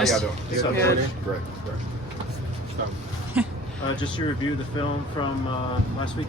How y'all doing? Good. Great. Just your review of the film from last week.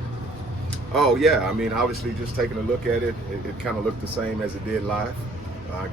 Oh yeah, I mean, obviously, just taking a look at it, it kind of looked the same as it did live.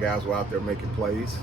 Guys were out there making plays.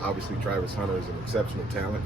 Obviously, Travis Hunter is an exceptional talent,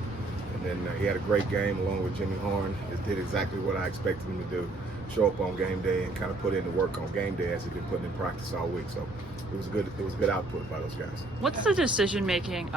and then he had a great game along with Jimmy Horn. It did exactly what I expected him to do: show up on game day and kind of put in the work on game day as he'd been putting in practice all week. So it was good. It was good output by those guys. What's the decision making?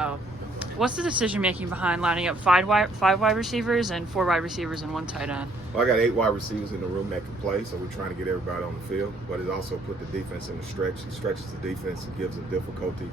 What's the decision making behind lining up five wide receivers and 4 wide receivers and 1 tight end? Well, I got 8 wide receivers in the room that can play, so we're trying to get everybody on the field. But it also put the defense in a stretch. It stretches the defense and gives them difficulty.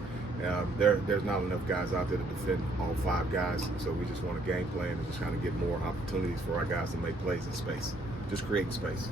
There's not enough guys out there to defend all 5 guys, so we just want a game plan and just kind of get more opportunities for our guys to make plays in space, just creating space.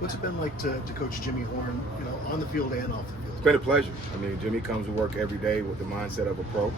What's it been like to coach Jimmy Horn, on the field and off the field? It's been a pleasure. I mean, Jimmy comes to work every day with the mindset of a pro.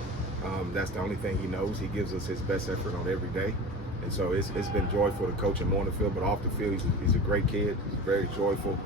That's the only thing he knows. He gives us his best effort on every day. And so it's been joyful to coach him on the field, but off the field, he's a great kid. He's very joyful.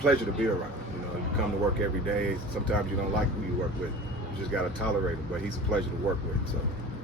Pleasure to be around. You come to work every day. Sometimes you don't like who you work with. You just got to tolerate him, but he's a pleasure to work with. So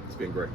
it's been great.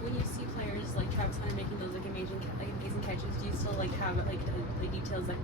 When you see players like Travis Hunter making those amazing catches, do you still have the details that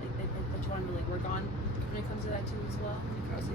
you want to work on when it comes to that too as well?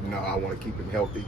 No, I want to keep him healthy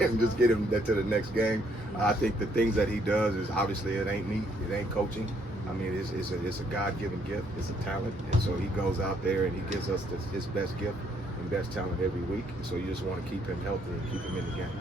and just get him to the next game. I think the things that he does is obviously it ain't me, it ain't coaching. I mean, it's a God-given gift, it's a talent, and so he goes out there and he gives us his best gift and best talent every week. And so you just want to keep him healthy and keep him in the game.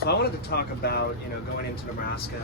So I wanted to talk about, going into Nebraska.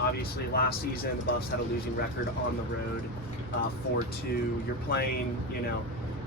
Obviously, last season the Buffs had a losing record on the road, 4-2. You're playing,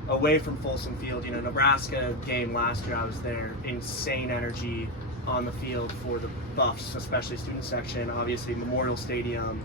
away from Folsom Field. Nebraska game last year, I was there. Insane energy on the field for the Buffs, especially student section. Obviously, Memorial Stadium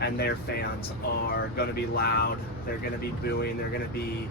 and their fans are going to be loud. They're going to be booing. They're going to be,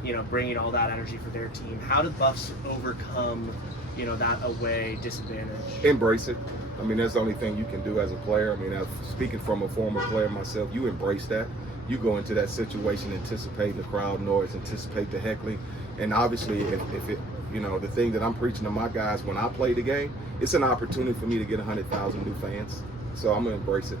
bringing all that energy for their team. How did Buffs overcome that away disadvantage? Embrace it. I mean, that's the only thing you can do as a player. I mean, speaking from a former player myself, you embrace that. You go into that situation anticipating the crowd noise, anticipate the heckling, and obviously, if it, the thing that I'm preaching to my guys when I play the game, it's an opportunity for me to get 100,000 new fans. So I'm gonna embrace it.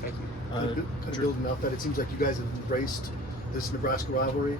Thank you. Kind of building off that, it seems like you guys have embraced this Nebraska rivalry.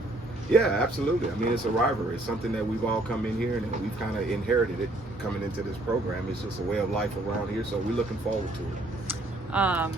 Yeah, absolutely. I mean, it's a rivalry. It's something that we've all come in here and we've kind of inherited it coming into this program. It's just a way of life around here, so we're looking forward to it.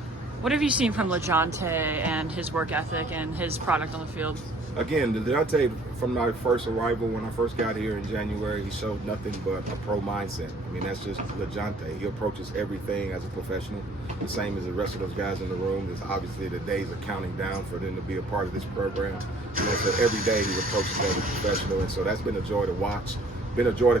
What have you seen from LaJohntay and his work ethic and his product on the field? Again, LaJohntay, from my first arrival, when I first got here in January, he showed nothing but a pro mindset. I mean, that's just LaJohntay. He approaches everything as a professional, the same as the rest of those guys in the room. There's obviously the days are counting down for them to be a part of this program. So every day he approaches as a professional, and so that's been a joy to watch, been a joy to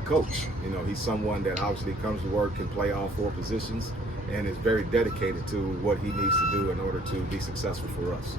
coach. He's someone that obviously comes to work, can play all 4 positions, and is very dedicated to what he needs to do in order to be successful for us.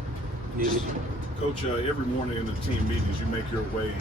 Coach, every morning in the team meetings, you make your way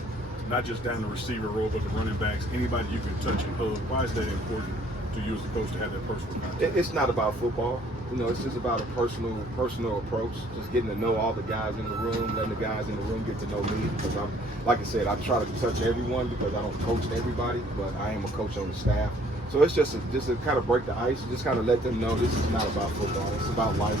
not just down the receiver row, but the running backs, anybody you can touch and hug. Why is that important to you as a coach to have that personal contact? It's not about football. It's just about a personal approach, just getting to know all the guys in the room, letting the guys in the room get to know me. Because like I said, I try to touch everyone because I don't coach everybody, but I am a coach on the staff. So it's just to kind of break the ice, just kind of let them know this is not about football. It's about life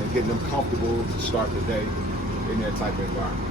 and getting them comfortable to start the day in that type of environment.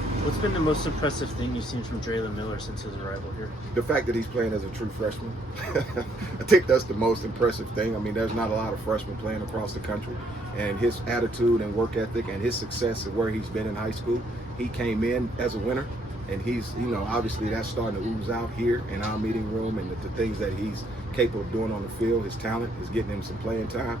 What's been the most impressive thing you've seen from Draylen Miller since his arrival here? The fact that he's playing as a true freshman. I think that's the most impressive thing. I mean, there's not a lot of freshmen playing across the country, and his attitude and work ethic and his success at where he's been in high school, he came in as a winner, and he's, obviously that's starting to ooze out here in our meeting room, and the things that he's capable of doing on the field, his talent is getting him some playing time.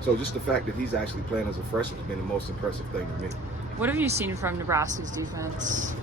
So just the fact that he's actually playing as a freshman has been the most impressive thing to me. What have you seen from Nebraska's defense?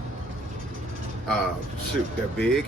They're big.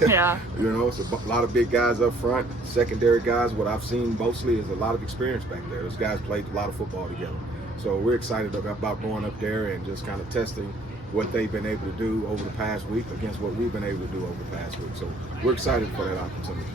Yeah. It's a lot of big guys up front. Secondary guys, what I've seen mostly is a lot of experience back there. Those guys played a lot of football together. So we're excited about going up there and just kind of testing what they've been able to do over the past week against what we've been able to do over the past week. So we're excited for that opportunity.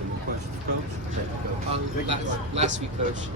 Any more questions, Coach? Last week, Coach,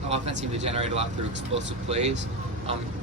the offense seemed to generate a lot through explosive plays.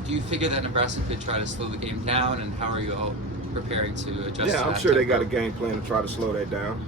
Do you figure that Nebraska could try to slow the game down, and how are you all preparing to adjust. Yeah, to I'm that sure they got a tempo? game plan to try to slow that down.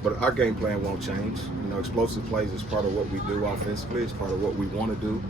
But our game plan won't change. Explosive plays is part of what we do offensively. It's part of what we want to do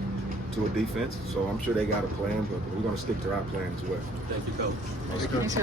to a defense. So I'm sure they got a plan, but we're going to stick to our plan as well. Thank you, Coach. Thanks, guys.